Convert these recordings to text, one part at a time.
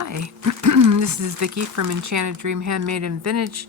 Hi, this is Vicky from Enchanted Dream Handmade and Vintage,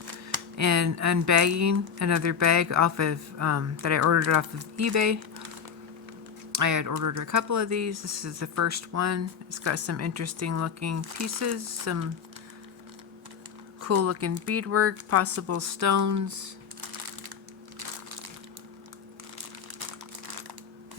and unbagging another bag off of that I ordered off of eBay. I had ordered a couple of these. This is the first one. It's got some interesting looking pieces, some cool looking beadwork, possible stones,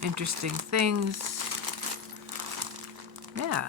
interesting things. Yeah.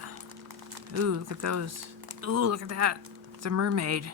Ooh, look at those. Ooh, look at that. It's a mermaid.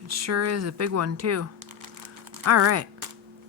It sure is a big one, too. All right.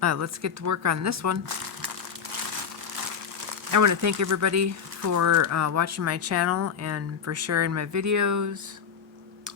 Let's get to work on this one. I want to thank everybody for watching my channel and for sharing my videos,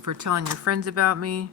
for telling your friends about me,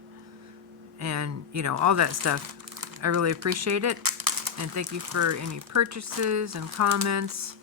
and, you know, all that stuff. I really appreciate it. And thank you for any purchases and comments,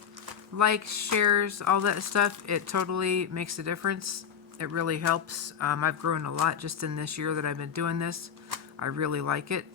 likes, shares, all that stuff. It totally makes a difference. It really helps. I've grown a lot just in this year that I've been doing this. I really like it.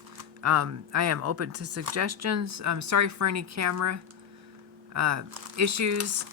I am open to suggestions. I'm sorry for any camera issues.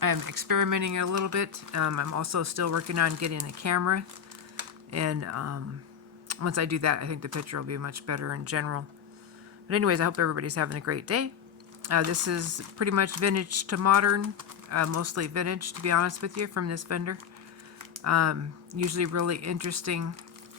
I'm experimenting a little bit. I'm also still working on getting a camera. And once I do that, I think the picture will be much better in general. But anyways, I hope everybody's having a great day. This is pretty much vintage to modern, mostly vintage, to be honest with you, from this vendor. Usually really interesting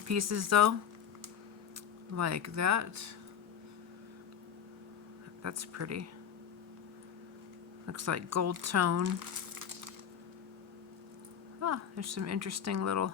pieces, though, like that. That's pretty. Looks like gold tone. Oh, there's some interesting little...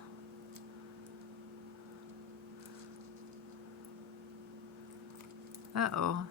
Uh-oh.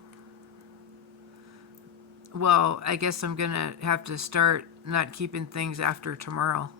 Well, I guess I'm gonna have to start not keeping things after tomorrow.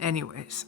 Anyways,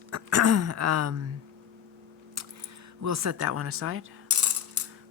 we'll set that one aside.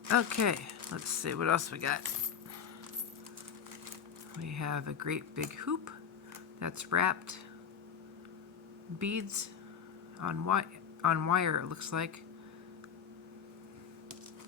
Okay, let's see what else we got. We have a great big hoop that's wrapped beads on wire, it looks like.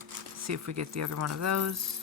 Let's see if we get the other one of those.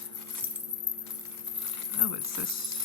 Oh, what's this?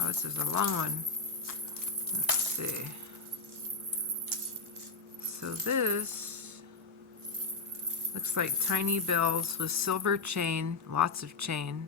Oh, this is a long one. Let's see. So this looks like tiny bells with silver chain, lots of chain,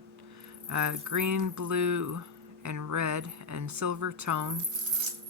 green, blue, and red, and silver tone. Let's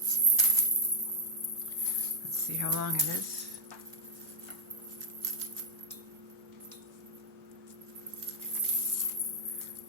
see how long it is.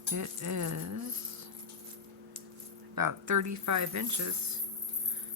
It is about 35 inches.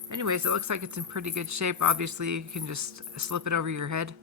Anyways, it looks like it's in pretty good shape. Obviously, you can just slip it over your head.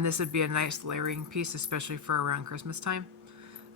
This would be a nice layering piece, especially for around Christmas time.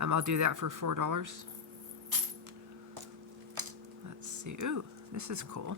I'll do that for $4. Let's see. Ooh, this is cool.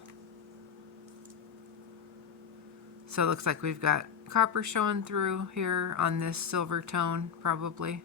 So it looks like we've got copper showing through here on this silver tone, probably.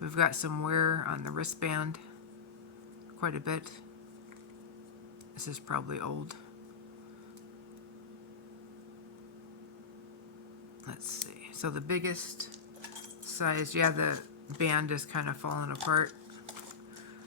We've got some wear on the wristband, quite a bit. This is probably old. Let's see. So the biggest size, yeah, the band is kind of falling apart.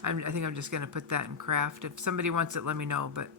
I think I'm just going to put that in craft. If somebody wants it, let me know. But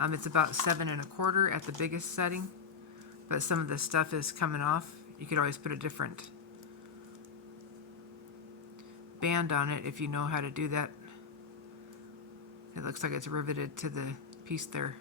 it's about 7 1/4 at the biggest setting. But some of the stuff is coming off. You could always put a different band on it if you know how to do that. It looks like it's riveted to the piece there.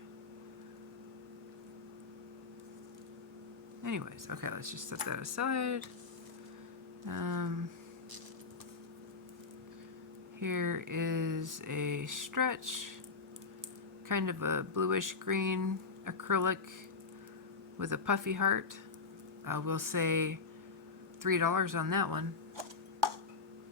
Anyways, okay, let's just set that aside. Here is a stretch, kind of a bluish green acrylic with a puffy heart. We'll say $3 on that one.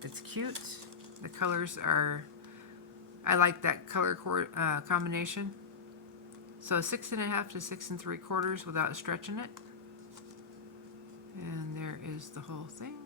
It's cute. The colors are, I like that color combination. So 6 1/2 to 6 3/4 without stretching it. And there is the whole thing.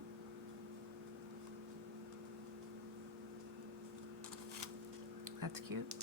That's cute.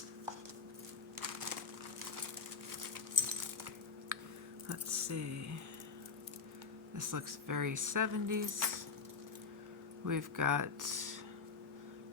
Let's see. This looks very 70s. We've got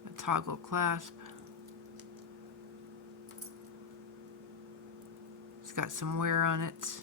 A toggle clasp. It's got some wear on it.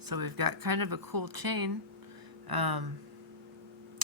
So we've got kind of a cool chain.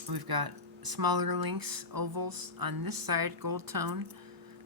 We've got smaller links, ovals on this side, gold tone.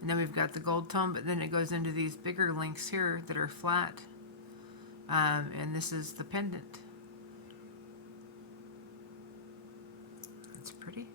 And then we've got the gold tone, but then it goes into these bigger links here that are flat. And this is the pendant. It's pretty.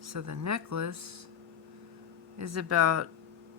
So the necklace is about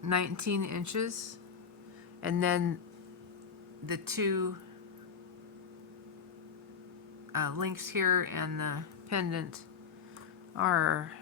19 inches. And then the two links here and the pendant are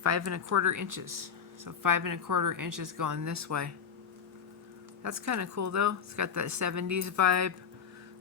5 1/4 inches. So 5 1/4 inches going this way. That's kind of cool though. It's got that 70s vibe,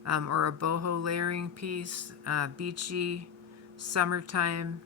or a boho layering piece, beachy, summertime.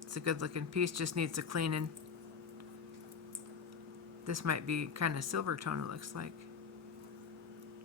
It's a good looking piece, just needs a cleaning. This might be kind of silver tone, it looks like.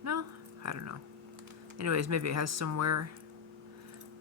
No, I don't know. Anyways, maybe it has some wear.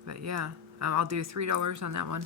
But yeah, I'll do $3 on that one.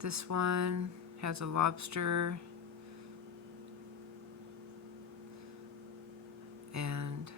This one has a lobster and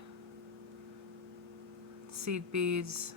seed beads,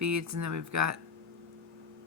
and then we've got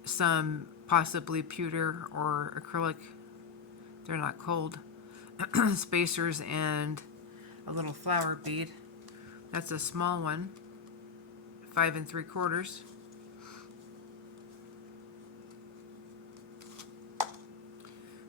some possibly pewter or acrylic. They're not cold. Spacers and a little flower bead. That's a small one, 5 3/4.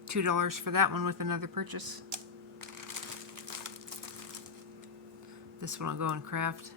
$2 for that one with another purchase. This one will go in craft.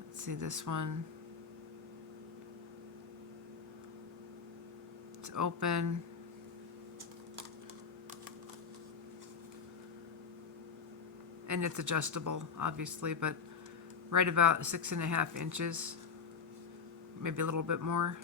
Let's see this one. It's open. And it's adjustable, obviously, but right about 6 1/2 inches. Maybe a little bit more.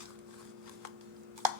There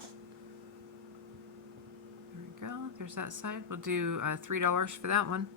we go. There's that side. We'll do $3 for that one.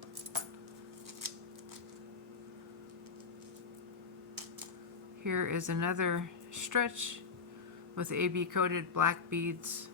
Here is another stretch with AB coated black beads.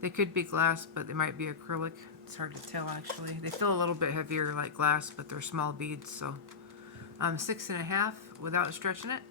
They could be glass, but they might be acrylic. It's hard to tell actually. They feel a little bit heavier like glass, but they're small beads, so 6 1/2 without stretching it.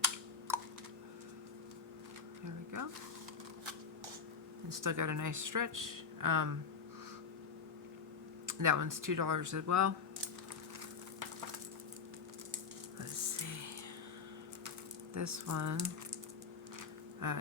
There we go. And still got a nice stretch. That one's $2 as well. Let's see. This one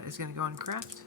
is going to go in craft.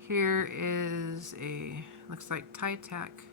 Here is looks like tie tack.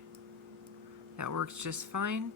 That works just fine.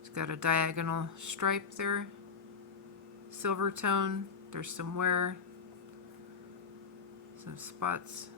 It's got a diagonal stripe there. Silver tone. There's some wear. Some spots.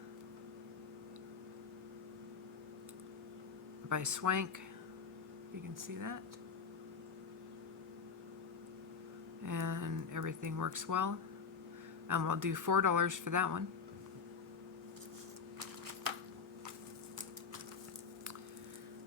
By Swank. You can see that. And everything works well. I'll do $4 for that one.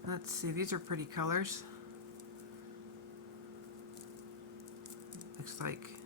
Let's see, these are pretty colors. Looks like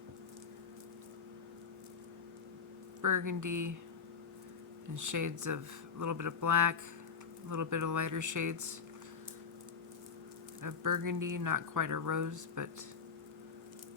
burgundy and shades of a little bit of black, a little bit of lighter shades of burgundy, not quite a rose, but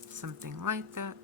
something like that.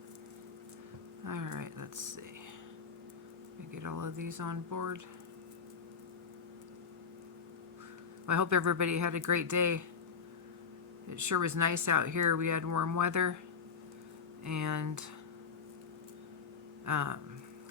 All right, let's see. Get all of these on board. I hope everybody had a great day. It sure was nice out here. We had warm weather and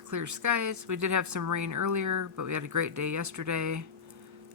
clear skies. We did have some rain earlier, but we had a great day yesterday,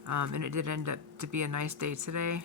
and it did end up to be a nice day today.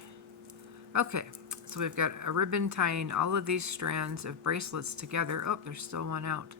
Okay, so we've got a ribbon tying all of these strands of bracelets together. Oh, there's still one out.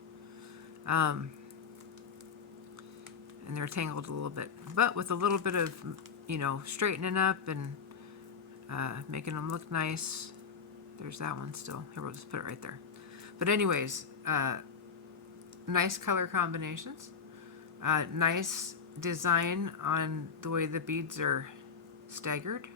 And they're tangled a little bit, but with a little bit of, straightening up and making them look nice. There's that one still. Here, we'll just put it right there. But anyways, nice color combinations. Nice design on the way the beads are staggered.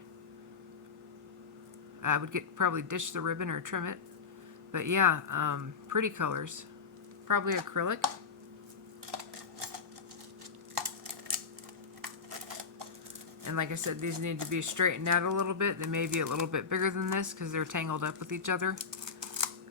I would probably ditch the ribbon or trim it. But yeah, pretty colors. Probably acrylic. And like I said, these need to be straightened out a little bit. They may be a little bit bigger than this because they're tangled up with each other.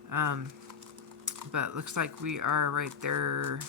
But looks like we are right there,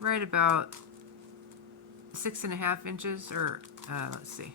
right about 6.5 inches, or let's see,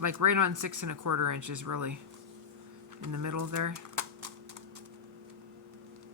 like right on 6.25 inches, really, in the middle there.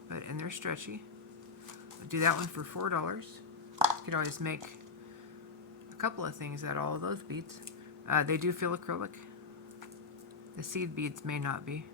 But and they're stretchy. I'll do that one for $4. You could always make a couple of things out of all of those beads. They do feel acrylic. The seed beads may not be.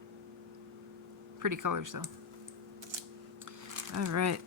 Pretty colors though. All right.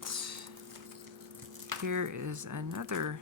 Here is another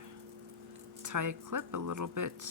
tie clip, a little bit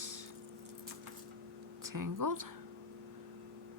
tangled.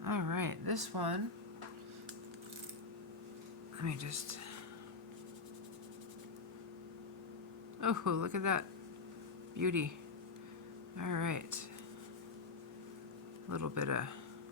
All right, this one, let me just, oh, look at that beauty. All right, a little bit of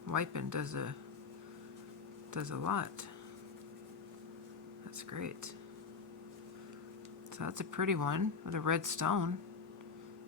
wiping does a lot. That's great. So that's a pretty one with a red stone.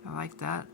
I like that.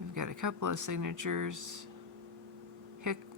We've got a couple of signatures.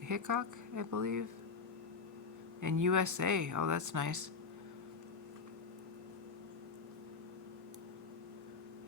Hickok, I believe. And USA. Oh, that's nice.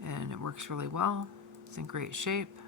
And it works really well. It's in great shape.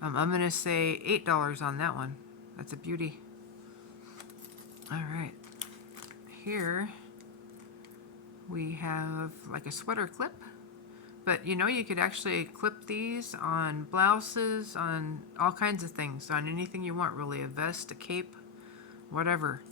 I'm going to say $8 on that one. That's a beauty. All right. Here we have like a sweater clip, but you know, you could actually clip these on blouses, on all kinds of things, on anything you want really, a vest, a cape, whatever.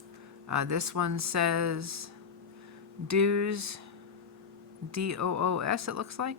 This one says Doos, D-O-O-S, it looks like,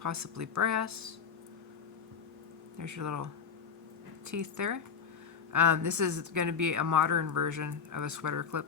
possibly brass. There's your little teeth there. This is going to be a modern version of a sweater clip.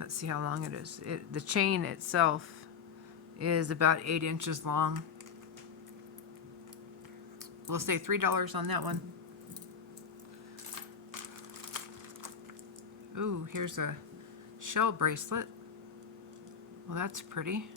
Let's see how long it is. The chain itself is about 8 inches long. We'll say $3 on that one. Ooh, here's a shell bracelet. Well, that's pretty.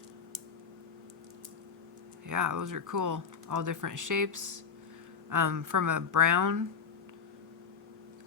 Yeah, those are cool. All different shapes. From a brown,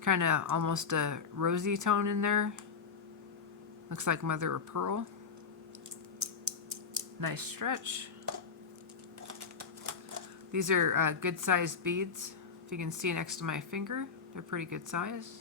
kind of almost a rosy tone in there. Looks like mother of pearl. Nice stretch. These are good sized beads. If you can see next to my finger, they're pretty good size.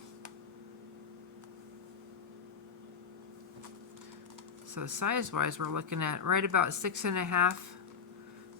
So size wise, we're looking at right about 6.5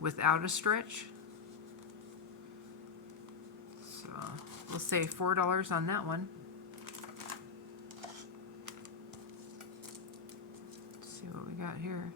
without a stretch. So we'll say $4 on that one. Let's see what we got here.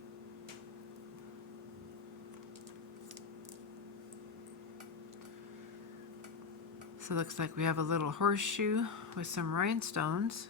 So it looks like we have a little horseshoe with some rhinestones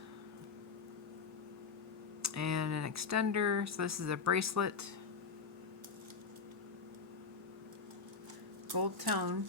and an extender. So this is a bracelet, gold tone.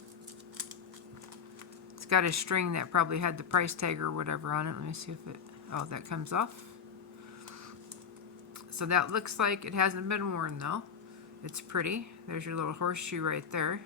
It's got a string that probably had the price tag or whatever on it. Let me see if it, oh, that comes off. So that looks like it hasn't been worn though. It's pretty. There's your little horseshoe right there.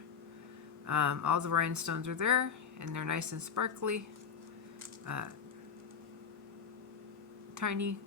All the rhinestones are there and they're nice and sparkly. Tiny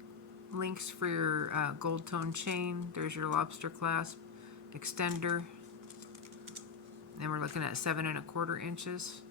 links for your gold tone chain. There's your lobster clasp, extender. And we're looking at 7.25 inches.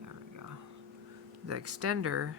There we go. The extender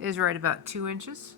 is right about 2 inches.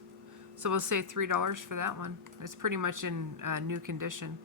So we'll say $3 for that one. It's pretty much in new condition.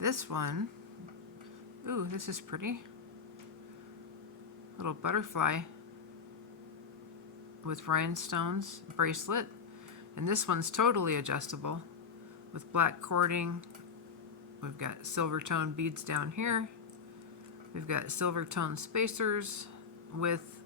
This one, ooh, this is pretty. Little butterfly. with rhinestones bracelet. And this one's totally adjustable with black cording. We've got silver tone beads down here. We've got silver tone spacers with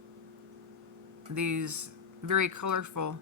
these very colorful,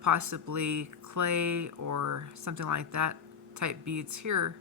possibly clay or something like that type beads here.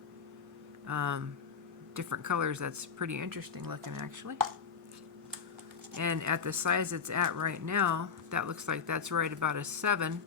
Different colors. That's pretty interesting looking, actually. And at the size it's at right now, that looks like that's right about a 7.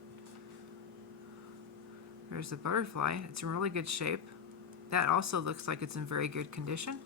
There's the butterfly. It's in really good shape. That also looks like it's in very good condition.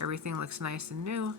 Everything looks nice and new.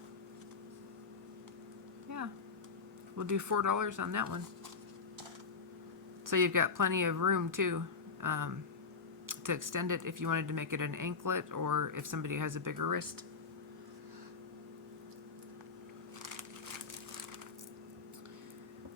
Yeah, we'll do $4 on that one. So you've got plenty of room too, to extend it if you wanted to make it an anklet, or if somebody has a bigger wrist.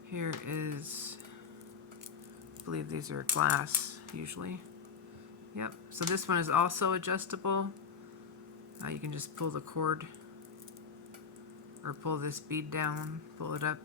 Here is, I believe these are glass usually. Yep, so this one is also adjustable. You can just pull the cord or pull this bead down, pull it up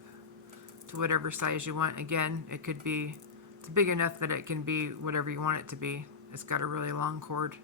to whatever size you want. Again, it could be, it's big enough that it can be whatever you want it to be. It's got a really long cord.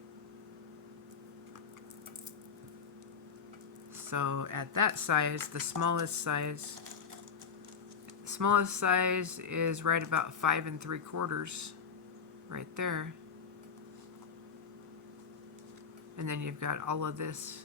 So at that size, the smallest size is right about 5 3/4 right there. And then you've got all of this.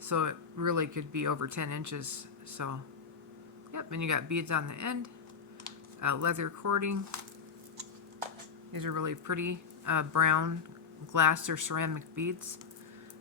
So it really could be over 10 inches. So, yep, and you got beads on the end, leather cording. These are really pretty brown glass or ceramic beads.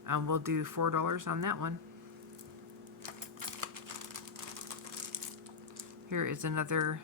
We'll do $4 on that one. Here is another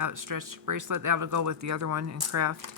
outstretched bracelet. That'll go with the other one in craft.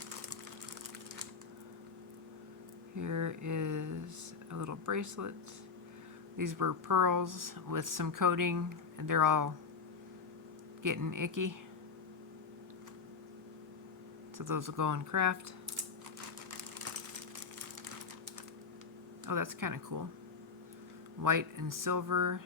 Here is a little bracelet. These were pearls with some coating, and they're all getting icky. So those will go in craft. Oh, that's kind of cool. White and silver,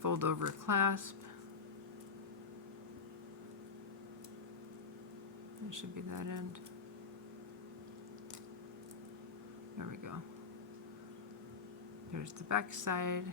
fold over clasp. It should be that end. There we go. There's the back side.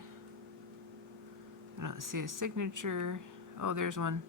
I don't see a signature. Oh, there's one.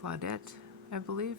Claudette, I believe.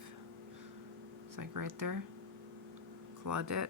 It's like right there. Claudette.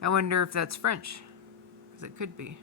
I wonder if that's French, because it could be.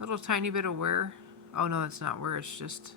Little tiny bit of wear. Oh no, it's not wear, it's just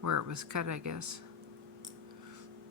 where it was cut, I guess.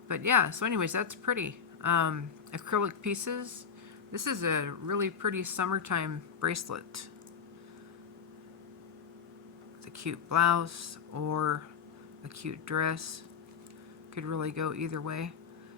But yeah, so anyways, that's pretty. Acrylic pieces. This is a really pretty summertime bracelet. It's a cute blouse or a cute dress. Could really go either way.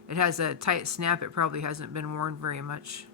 It has a tight snap. It probably hasn't been worn very much.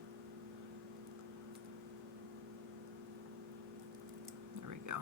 There we go.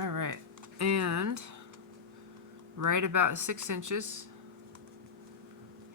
All right, and right about 6 inches.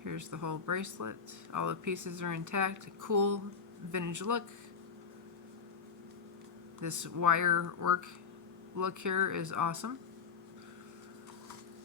Here's the whole bracelet. All the pieces are intact. Cool vintage look. This wire work look here is awesome.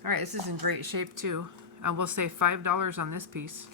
All right, this is in great shape too. We'll say $5 on this piece.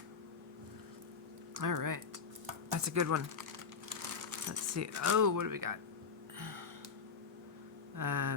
All right, that's a good one. Let's see. Oh, what do we got?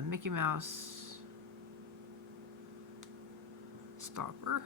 Mickey Mouse stopper.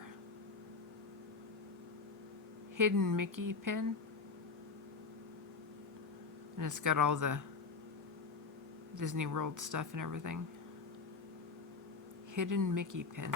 Hidden Mickey pin. And it's got all the Disney World stuff and everything. Hidden Mickey pin.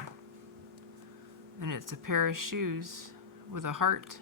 And it's a pair of shoes with a heart.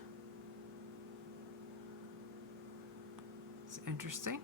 It's interesting.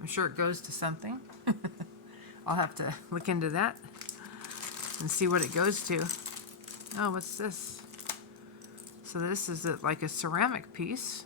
I'm sure it goes to something. I'll have to look into that and see what it goes to. Oh, what's this? So this is like a ceramic piece.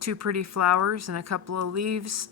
2 pretty flowers and a couple of leaves.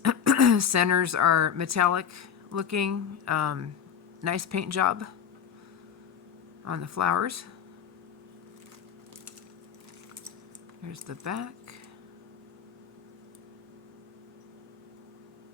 Centers are metallic looking. Nice paint job on the flowers. There's the back.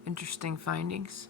Interesting findings.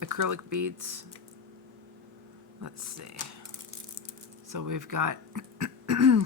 Acrylic beads. Let's see. So we've got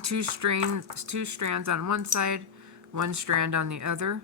two strands on one side, one strand on the other.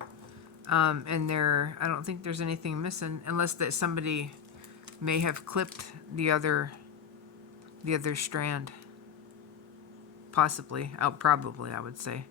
And I don't think there's anything missing, unless that somebody may have clipped the other strand. Possibly. Probably, I would say.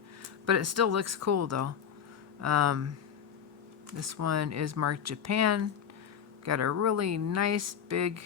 But it still looks cool, though. This one is marked Japan. Got a really nice big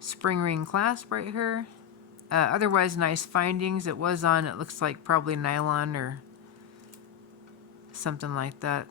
spring ring clasp right here. Otherwise, nice findings. It was on, it looks like probably nylon or something like that.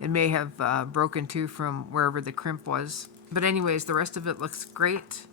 It may have broken too from wherever the crimp was. But anyways, the rest of it looks great.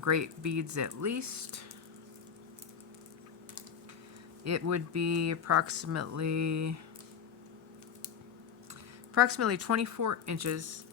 Great beads at least. It would be approximately 24 inches.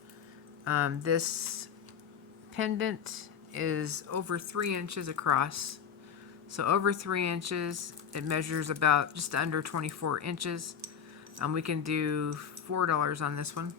This pendant is over 3 inches across. So over 3 inches, it measures about just under 24 inches. We can do $4 on this one.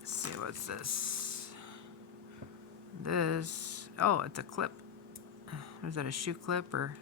Let's see, what's this? Oh, it's a clip. Is that a shoe clip or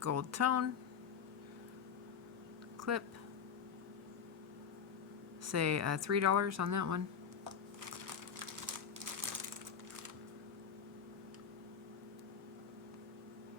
gold tone clip? Say $3 on that one.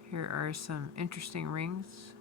Here are some interesting rings.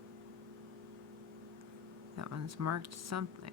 That one's marked something.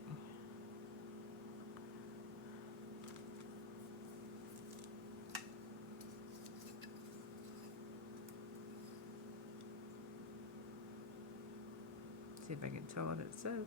See if I can tell what it says.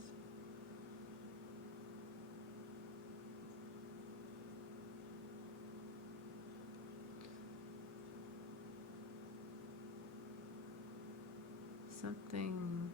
Something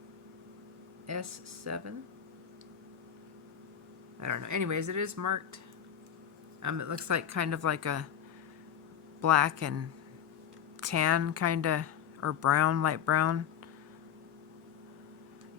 S7. I don't know. Anyways, it is marked. It looks like kind of like a black and tan kind of, or brown, light brown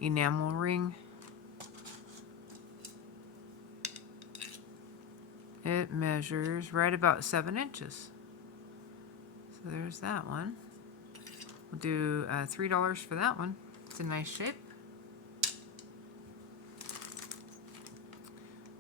enamel ring. It measures right about 7 inches. So there's that one. We'll do $3 for that one. It's a nice shape.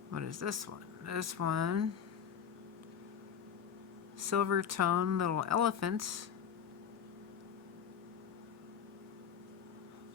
What is this one? This one, silver tone little elephants.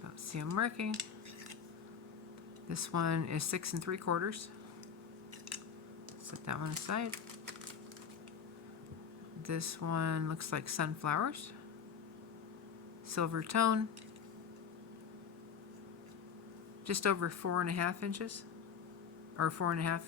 Don't see them working. This one is 6 3/4. Set that one aside. This one looks like sunflowers. Silver tone. Just over 4.5 inches. Or 4.5.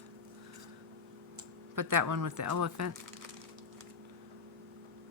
Put that one with the elephant.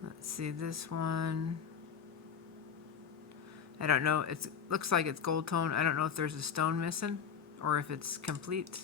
Let's see, this one. I don't know. It looks like it's gold tone. I don't know if there's a stone missing or if it's complete.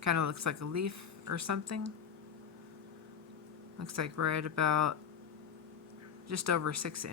Kind of looks like a leaf or something. Looks like right about just over 6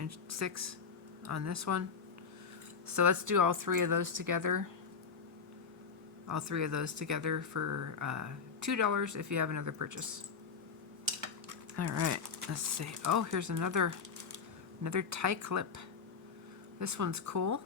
on this one. So let's do all three of those together. All three of those together for $2 if you have another purchase. All right, let's see. Oh, here's another tie clip. This one's cool.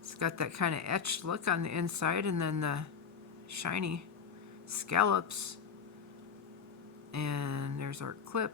It's got that kind of etched look on the inside and then the shiny scallops. And there's our clip.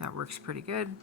That works pretty good.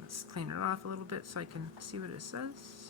Let's clean it off a little bit so I can see what it says.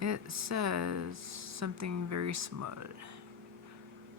It says something very small.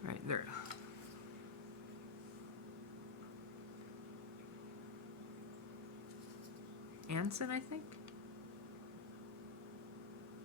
Right there. Anson, I think?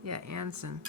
Yeah, Anson.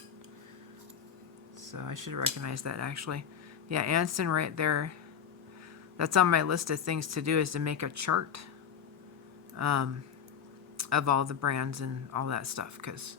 So I should recognize that actually. Yeah, Anson right there. That's on my list of things to do, is to make a chart of all the brands and all that stuff, because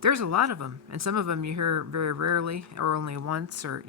There's a lot of them, and some of them you hear very rarely or only once, or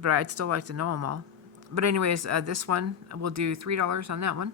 but I'd still like to know them all. But anyways, this one, we'll do $3 on that one.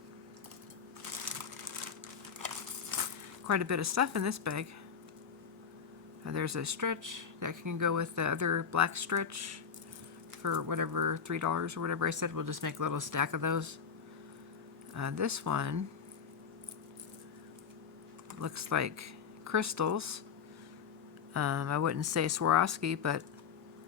Quite a bit of stuff in this bag. There's a stretch that can go with the other black stretch for whatever, $3 or whatever I said. We'll just make a little stack of those. This one looks like crystals. I wouldn't say Swarovski, but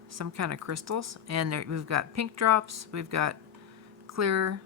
some kind of crystals. And there, we've got pink drops. We've got clear,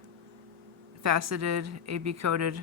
faceted, AB coated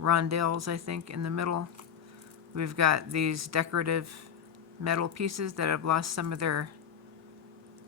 rondelles, I think, in the middle. We've got these decorative metal pieces that have lost some of their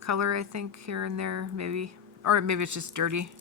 color, I think, here and there, maybe. Or maybe it's just dirty.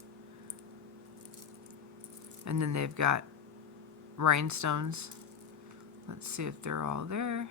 And then they've got rhinestones. Let's see if they're all there.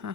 Huh.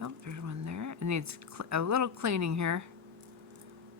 Oh, there's one there. It needs a little cleaning here.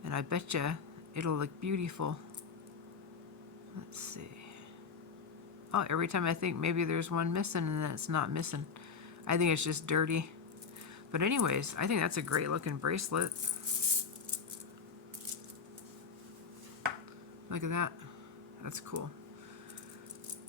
And I bet you it'll look beautiful. Let's see. Oh, every time I think maybe there's one missing, and then it's not missing. I think it's just dirty. But anyways, I think that's a great looking bracelet. Look at that. That's cool.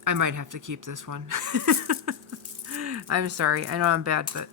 I might have to keep this one. I'm sorry. I know I'm bad, but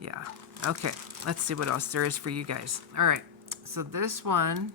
yeah. Okay, let's see what else there is for you guys. All right, so this one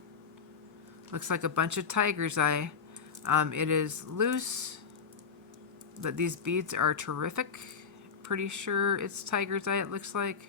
looks like a bunch of tiger's eye. It is loose, but these beads are terrific. Pretty sure it's tiger's eye, it looks like.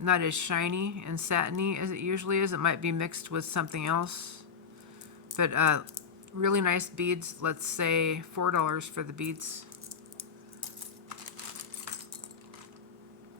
Not as shiny and satiny as it usually is. It might be mixed with something else. But really nice beads. Let's say $4 for the beads.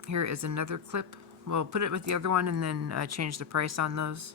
Here is another clip. We'll put it with the other one and then change the price on those.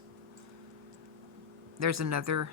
There's another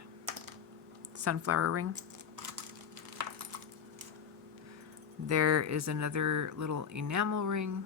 sunflower ring. There is another little enamel ring.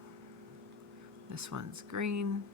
This one's green.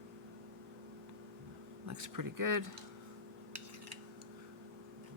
Looks pretty good.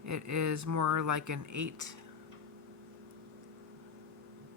It is more like an 8.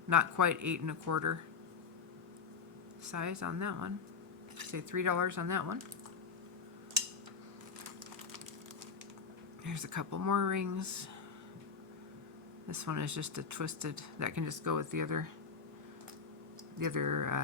Not quite 8 1/4 size on that one. Say $3 on that one. Here's a couple more rings. This one is just a twisted, that can just go with the other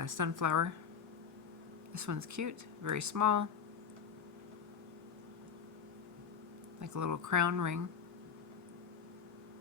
sunflower. This one's cute, very small. Like a little crown ring.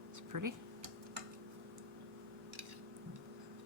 It's pretty.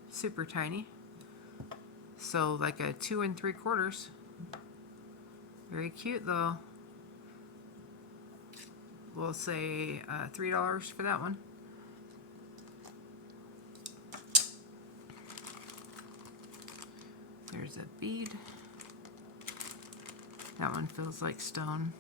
Super tiny. So like a 2 3/4. Very cute though. We'll say $3 for that one. There's a bead. That one feels like stone.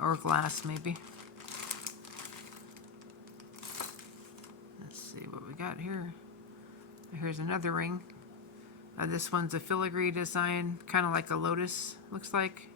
Or glass, maybe. Let's see what we got here. Here's another ring. This one's a filigree design, kind of like a lotus, looks like.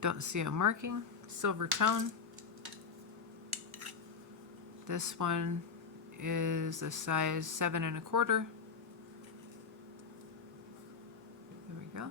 Don't see a marking. Silver tone. This one is a size 7 1/4. There we go.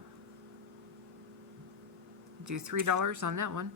Do $3 on that one.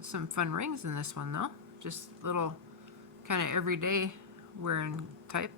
Some fun rings in this one though. Just little kind of everyday wearing type.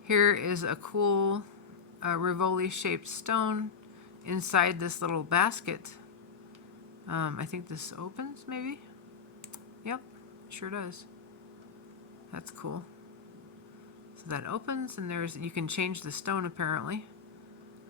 Here is a cool Rivoli shaped stone inside this little basket. I think this opens maybe. Yep, sure does. That's cool. So that opens, and you can change the stone apparently.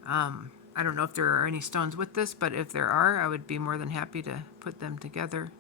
I don't know if there are any stones with this, but if there are, I would be more than happy to put them together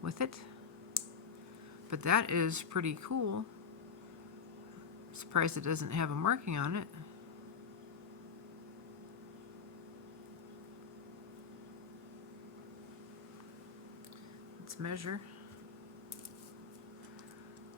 with it. But that is pretty cool. Surprised it doesn't have a marking on it. Let's measure.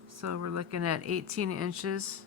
So we're looking at 18 inches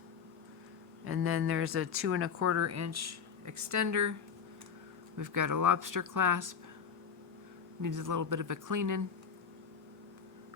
And then there's a 2 1/4 inch extender. We've got a lobster clasp. Needs a little bit of a cleaning.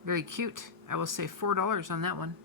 Very cute. I will say $4 on that one,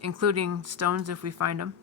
including stones if we find them.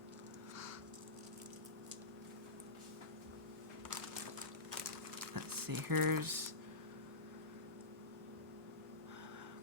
Let's see, here's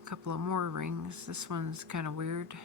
a couple of more rings. This one's kind of weird.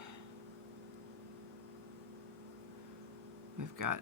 We've got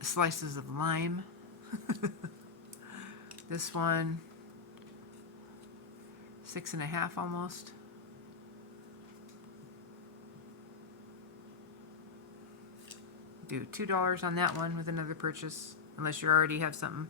slices of lime. This one, 6 1/2 almost. Do $2 on that one with another purchase, unless you already have something.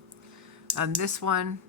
On this one,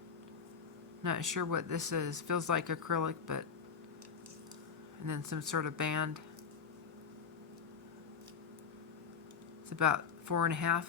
not sure what this is. Feels like acrylic, but, and then some sort of band. It's about 4 1/2.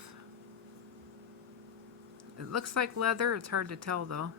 It looks like leather. It's hard to tell though.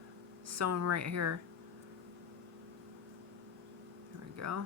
Sewn right here. There we go.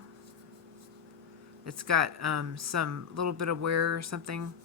It's got some little bit of wear or something,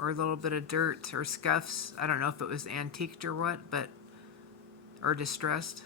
or a little bit of dirt or scuffs. I don't know if it was antiqued or what, but, or distressed.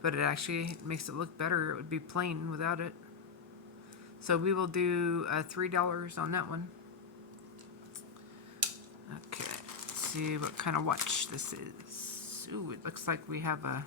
But it actually makes it look better. It would be plain without it. So we will do $3 on that one. Okay, let's see what kind of watch this is. Ooh, it looks like we have a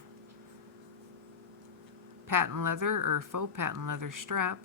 patent leather or faux patent leather strap.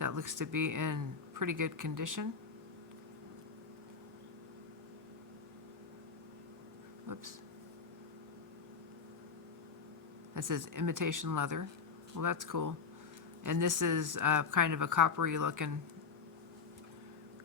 That looks to be in pretty good condition. Whoops. That says imitation leather. Well, that's cool. And this is kind of a coppery looking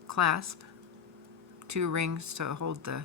clasp. 2 rings to hold the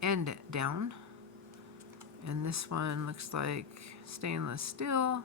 end down. And this one looks like stainless steel.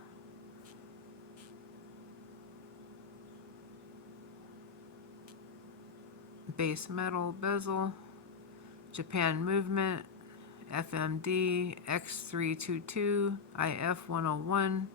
Base metal bezel. Japan movement. FMD X322 IF 101.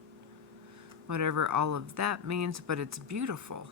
Whatever all of that means, but it's beautiful.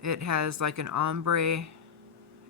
It has like an ombre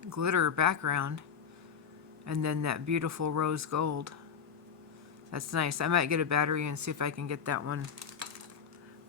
glitter background, and then that beautiful rose gold. That's nice. I might get a battery and see if I can get that one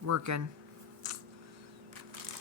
working.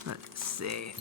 Let's see.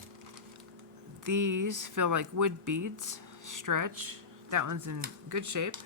These feel like wood beads. Stretch. That one's in good shape.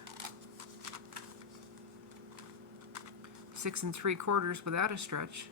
6 3/4 without a stretch.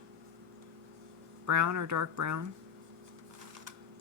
Brown or dark brown.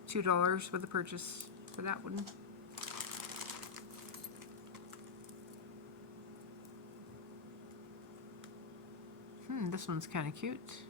$2 with the purchase for that one. This one's kind of cute.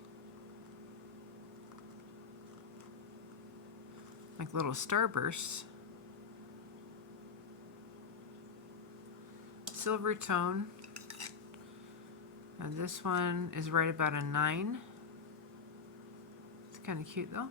Like little starbursts. Silver tone. Now this one is right about a 9. It's kind of cute though.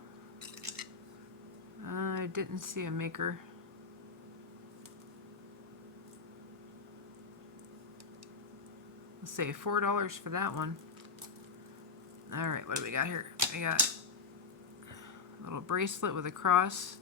I didn't see a maker. Let's say $4 for that one. Alright, what do we got here? We got a little bracelet with a cross.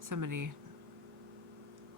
Somebody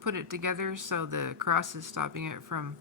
put it together so the cross is stopping it from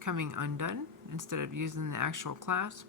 coming undone instead of using the actual clasp.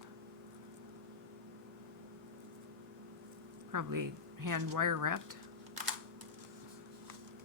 Probably hand wire wrapped.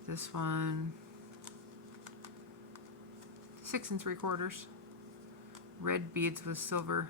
This one, 6 3/4. Red beads with silver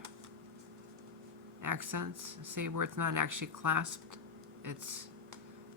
accents. See where it's not actually clasped. It's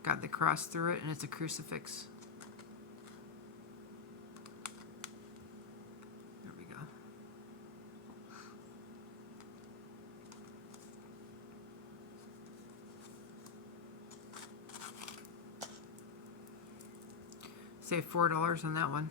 got the cross through it, and it's a crucifix. There we go. Say $4 on that one.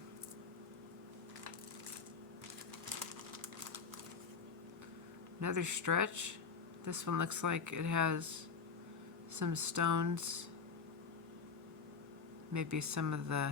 Another stretch. This one looks like it has some stones. Maybe some of the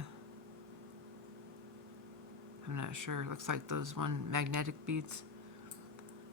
I'm not sure. Looks like those one magnetic beads.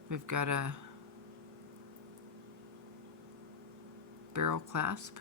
We've got a barrel clasp.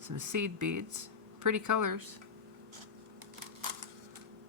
Some seed beads. Pretty colors.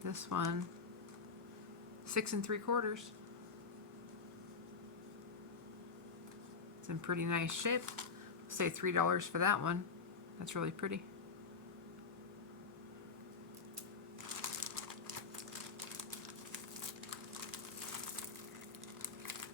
This one, 6 3/4. It's in pretty nice shape. Say $3 for that one. That's really pretty.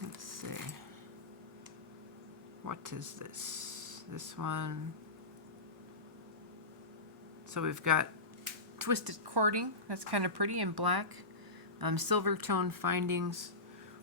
Let's see. What is this? This one. So we've got twisted cording. That's kind of pretty in black. Silver tone findings.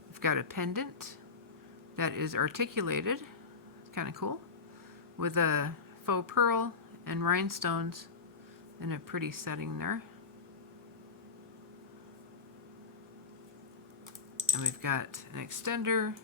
We've got a pendant that is articulated. It's kind of cool. With a faux pearl and rhinestones in a pretty setting there. And we've got an extender.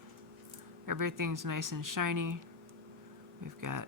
Everything's nice and shiny. We've got,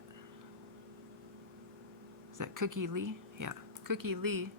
is that Cookie Lee? Yeah, Cookie Lee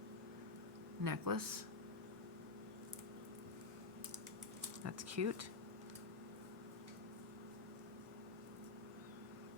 necklace. That's cute.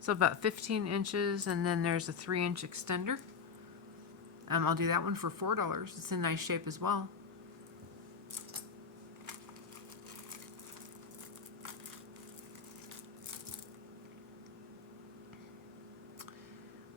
So about 15 inches, and then there's a 3-inch extender. I'll do that one for $4. It's in nice shape as well.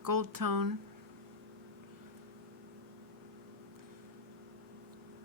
Gold tone.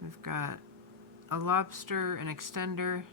We've got a lobster, an extender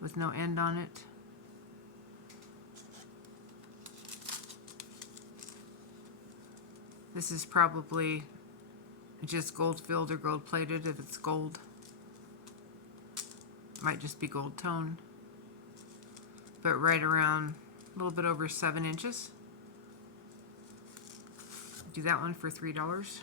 with no end on it. This is probably just gold filled or gold plated if it's gold. Might just be gold tone. But right around a little bit over 7 inches. Do that one for $3.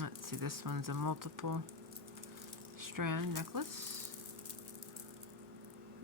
Let's see, this one's a multiple strand necklace.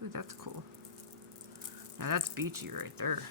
Ooh, that's cool. Now that's beachy right there.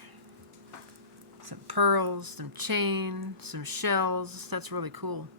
Some pearls, some chain, some shells. That's really cool.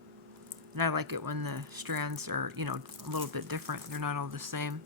And I like it when the strands are, you know, a little bit different. They're not all the same.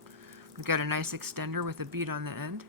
We've got a nice extender with a bead on the end.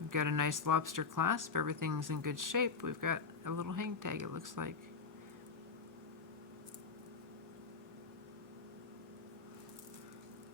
We've got a nice lobster clasp. Everything's in good shape. We've got a little hang tag, it looks like.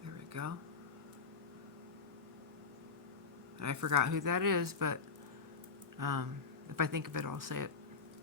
There we go. I forgot who that is, but if I think of it, I'll say it.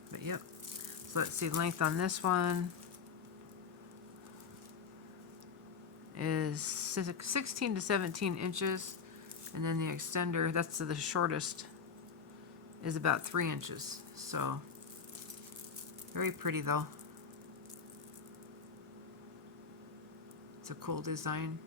But yep. So let's see, length on this one is 16 to 17 inches. And then the extender, that's the shortest, is about 3 inches. So, very pretty though. It's a cool design.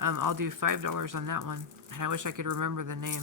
I'll do $5 on that one. And I wish I could remember the name.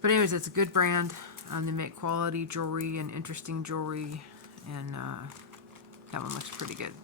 But anyways, it's a good brand. They make quality jewelry and interesting jewelry. And that one looks pretty good.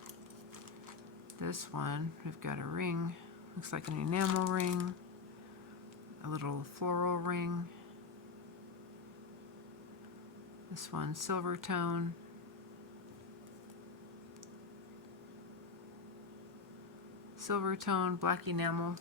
This one, we've got a ring. Looks like an enamel ring. A little floral ring. This one, silver tone. Silver tone, black enamel.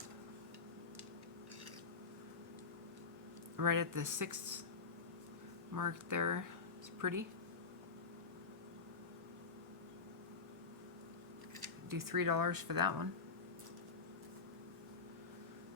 Right at the 6th mark there. It's pretty. Do $3 for that one.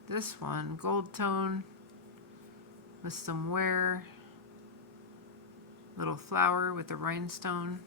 This one, gold tone with some wear. Little flower with a rhinestone.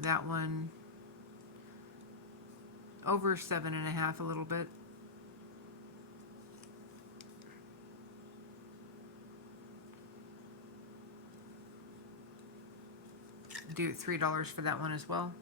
That one, over 7.5 a little bit. Do $3 for that one as well.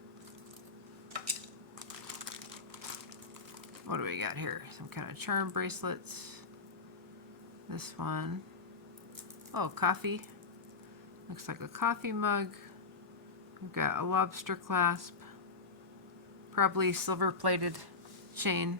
What do we got here? Some kind of charm bracelets. This one. Oh, coffee. Looks like a coffee mug. We've got a lobster clasp. Probably silver plated. chain.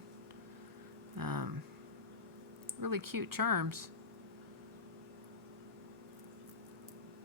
Really cute charms.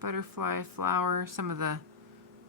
Butterfly, flower. Some of the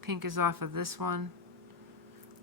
pink is off of this one.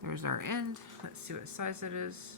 There's our end. Let's see what size it is.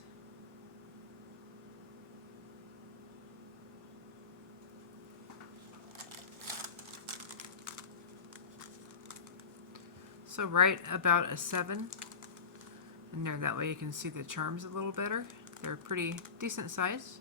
So right about a 7 in there. That way you can see the charms a little better. They're pretty decent size.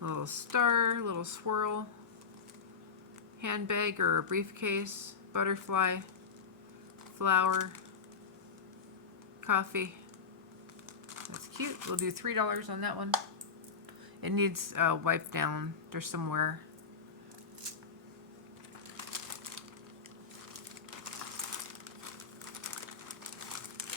A little star, little swirl, handbag or a briefcase, butterfly, flower, coffee. That's cute. We'll do $3 on that one. It needs wiped down. There's somewhere.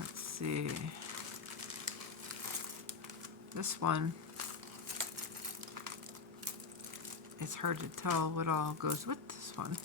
Let's see. This one. It's hard to tell what all goes with this one.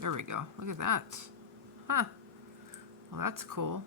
There we go. Look at that. Huh. Well, that's cool.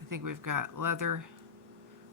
I think we've got leather,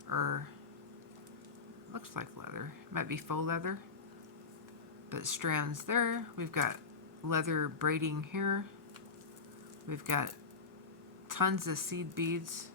or looks like leather. Might be faux leather. But strands there. We've got leather braiding here. We've got tons of seed beads.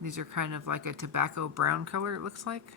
These are kind of like a tobacco brown color, it looks like,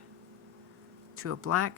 to a black.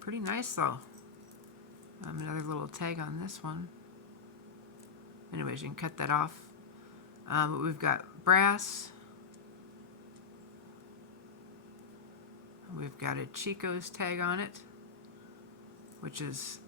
Pretty nice though. Another little tag on this one. Anyways, you can cut that off. We've got brass. We've got a Chico's tag on it, which is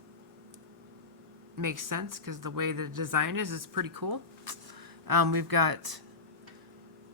makes sense because the way the design is pretty cool. We've got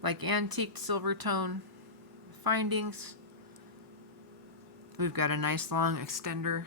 like antique silver tone findings. We've got a nice long extender.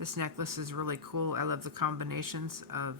This necklace is really cool. I love the combinations of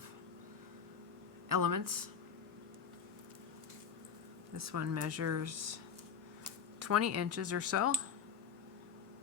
elements. This one measures 20 inches or so.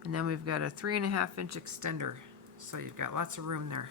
And then we've got a 3.5 inch extender. So you've got lots of room there.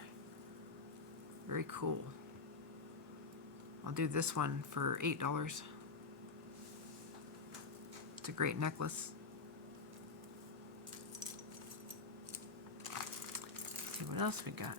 Very cool. I'll do this one for $8. It's a great necklace. Let's see what else we got.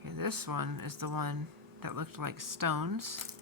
Okay, this one is the one that looked like stones.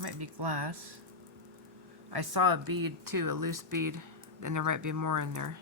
Might be glass. I saw a bead too, a loose bead, and there might be more in there.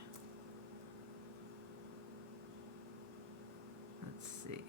Let's see.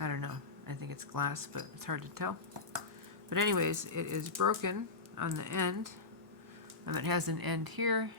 I don't know. I think it's glass, but it's hard to tell. But anyways, it is broken on the end. It has an end here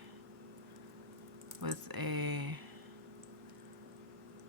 with a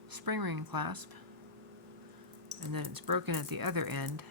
spring ring clasp, and then it's broken at the other end.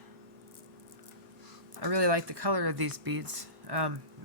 I really like the color of these beads.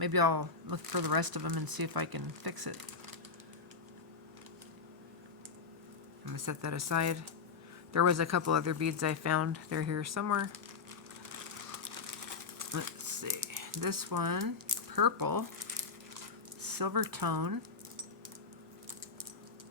Maybe I'll look for the rest of them and see if I can fix it. I'm gonna set that aside. There was a couple other beads I found. They're here somewhere. Let's see. This one, purple, silver tone.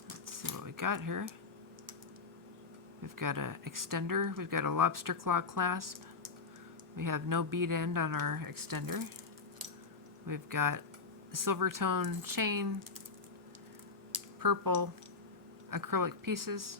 Let's see what we got here. We've got an extender. We've got a lobster claw clasp. We have no bead end on our extender. We've got a silver tone chain, purple acrylic pieces,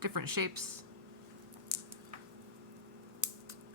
different shapes.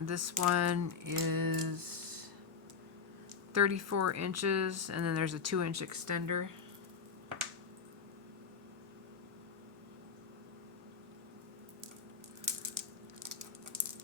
This one is 34 inches, and then there's a 2-inch extender.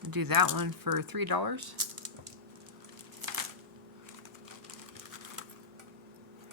I'll do that one for $3.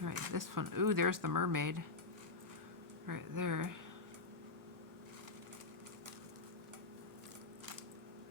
All right, this one, ooh, there's the mermaid right there.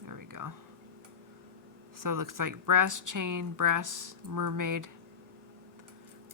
There we go. So it looks like brass chain, brass mermaid,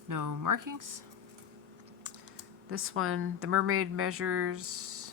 no markings. This one, the mermaid measures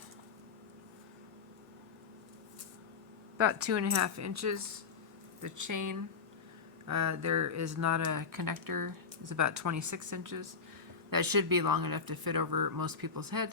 about 2.5 inches. The chain, there is not a connector. It's about 26 inches. That should be long enough to fit over most people's head.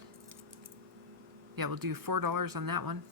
Yeah, we'll do $4 on that one.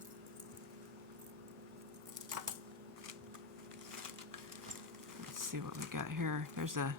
Let's see what we got here. There's a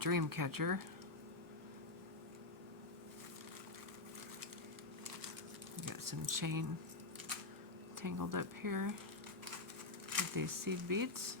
dream catcher. We got some chain tangled up here with these seed beads.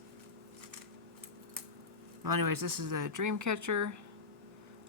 Well, anyways, this is a dream catcher.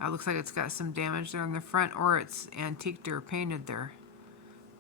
Looks like it's got some damage there on the front, or it's antiqued or painted there.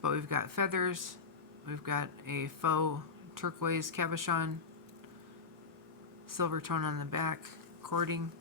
But we've got feathers. We've got a faux turquoise cabochon, silver tone on the back, cording.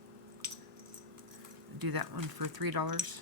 Do that one for $3.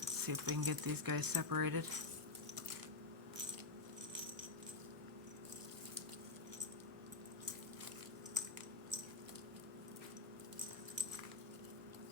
Let's see if we can get these guys separated.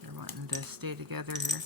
They're wanting to stay together here.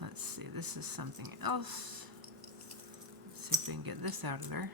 Let's see, this is something else. Let's see if we can get this out of there.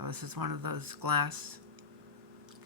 Oh, this is one of those glass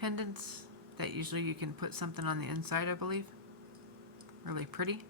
pendants that usually you can put something on the inside, I believe. Really pretty.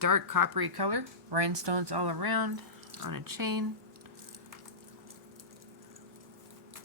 Dark coppery color. Rhinestones all around on a chain.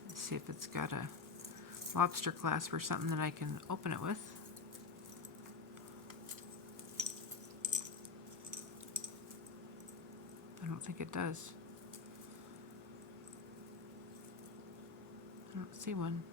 Let's see if it's got a lobster clasp or something that I can open it with. I don't think it does. I don't see one.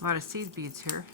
A lot of seed beads here.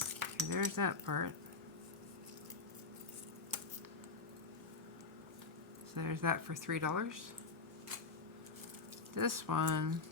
Okay, there's that part. So there's that for $3. This one,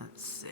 let's see.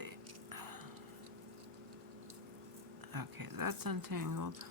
Okay, that's untangled.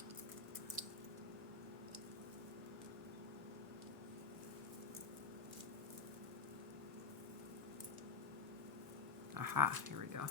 Aha, here we go.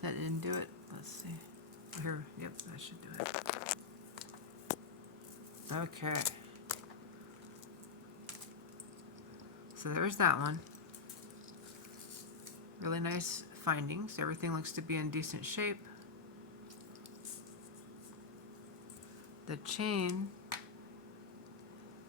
That didn't do it. Let's see. Here, yep, that should do it. Okay. So there's that one. Really nice findings. Everything looks to be in decent shape. The chain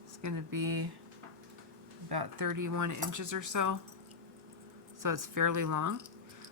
is going to be about 31 inches or so. So it's fairly long.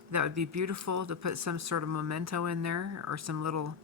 That would be beautiful to put some sort of memento in there, or some little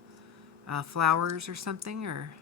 flowers or something. Or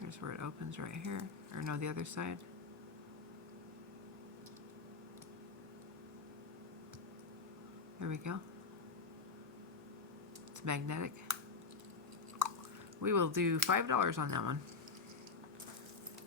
here's where it opens right here. Or no, the other side. There we go. It's magnetic. We will do $5 on that one.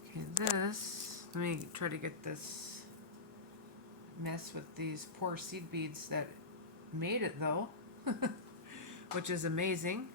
Okay, this, let me try to get this mess with these poor seed beads that made it though, which is amazing,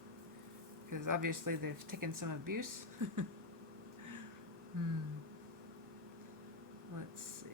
because obviously they've taken some abuse. Let's see.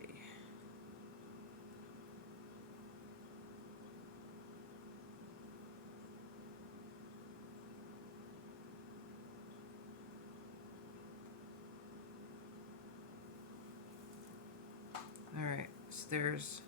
All right, so there's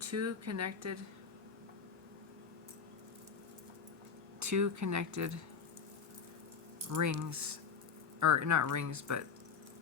two connected rings, or not rings, but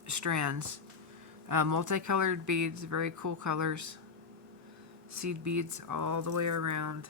strands. Multicolored beads, very cool colors. Seed beads all the way around.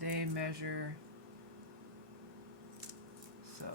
They measure, so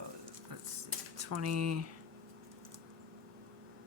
let's see, 20,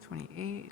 28,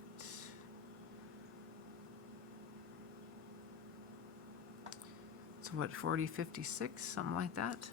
what, 40, 56, something like that.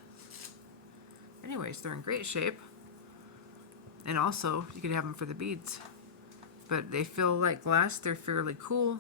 Anyways, they're in great shape. And also, you could have them for the beads. But they feel like glass. They're fairly cool.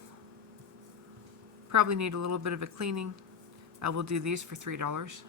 Probably need a little bit of a cleaning. I will do these for $3.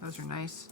Those are nice.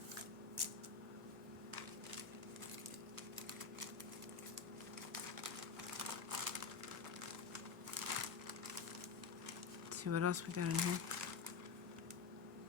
See what else we got in here.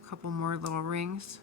A couple more little rings.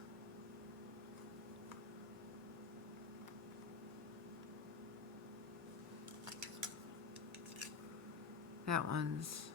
That one's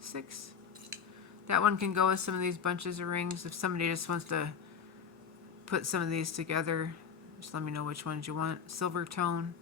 6. That one can go with some of these bunches of rings. If somebody just wants to put some of these together, just let me know which ones you want. Silver tone.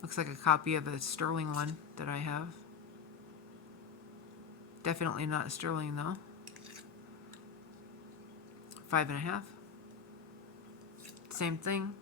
Looks like a copy of a sterling one that I have. Definitely not sterling though. 5.5. Same thing.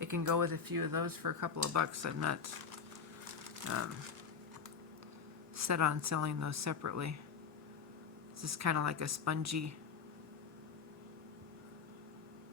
It can go with a few of those for a couple of bucks. I'm not set on selling those separately. This is kind of like a spongy,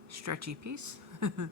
stretchy piece. And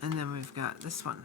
then we've got this one.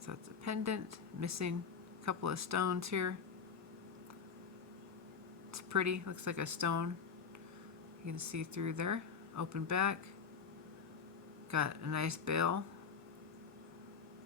So it's a pendant, missing a couple of stones here. It's pretty, looks like a stone. You can see through there. Open back. Got a nice bail,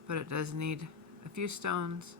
but it does need a few stones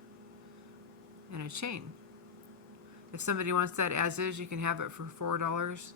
and a chain. If somebody wants that as is, you can have it for $4.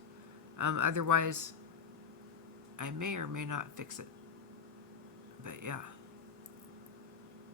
Otherwise, I may or may not fix it. But yeah,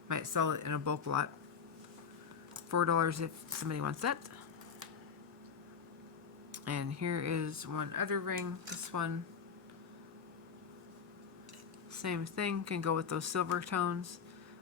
might sell it in a bulk lot. $4 if somebody wants that. And here is one other ring. This one, same thing, can go with those silver tones.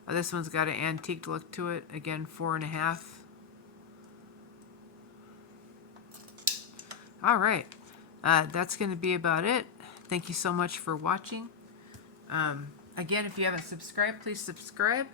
This one's got an antique look to it. Again, 4.5. All right, that's going to be about it. Thank you so much for watching. Again, if you haven't subscribed, please subscribe.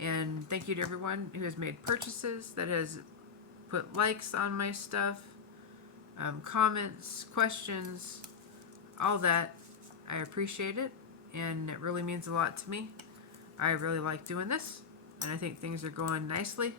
And thank you to everyone who has made purchases, that has put likes on my stuff, comments, questions, all that. I appreciate it, and it really means a lot to me. I really like doing this, and I think things are going nicely,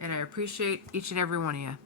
and I appreciate each and every one of you.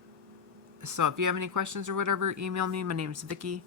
So if you have any questions or whatever, email me. My name is Vicky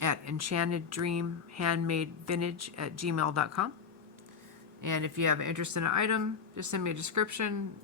at enchanteddreamhandmadevintage@gmail.com. And if you have an interest in an item, just send me a description,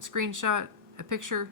screenshot, a picture,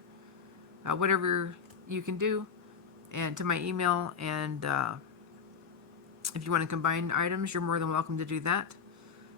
whatever you can do, and to my email. And if you want to combine items, you're more than welcome to do that.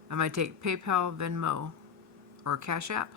I might take PayPal, Venmo, or Cash App.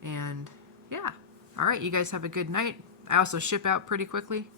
And yeah. All right, you guys have a good night. I also ship out pretty quickly.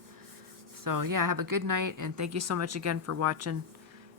So yeah, have a good night, and thank you so much again for watching,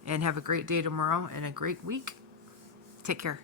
and have a great day tomorrow and a great week. Take care.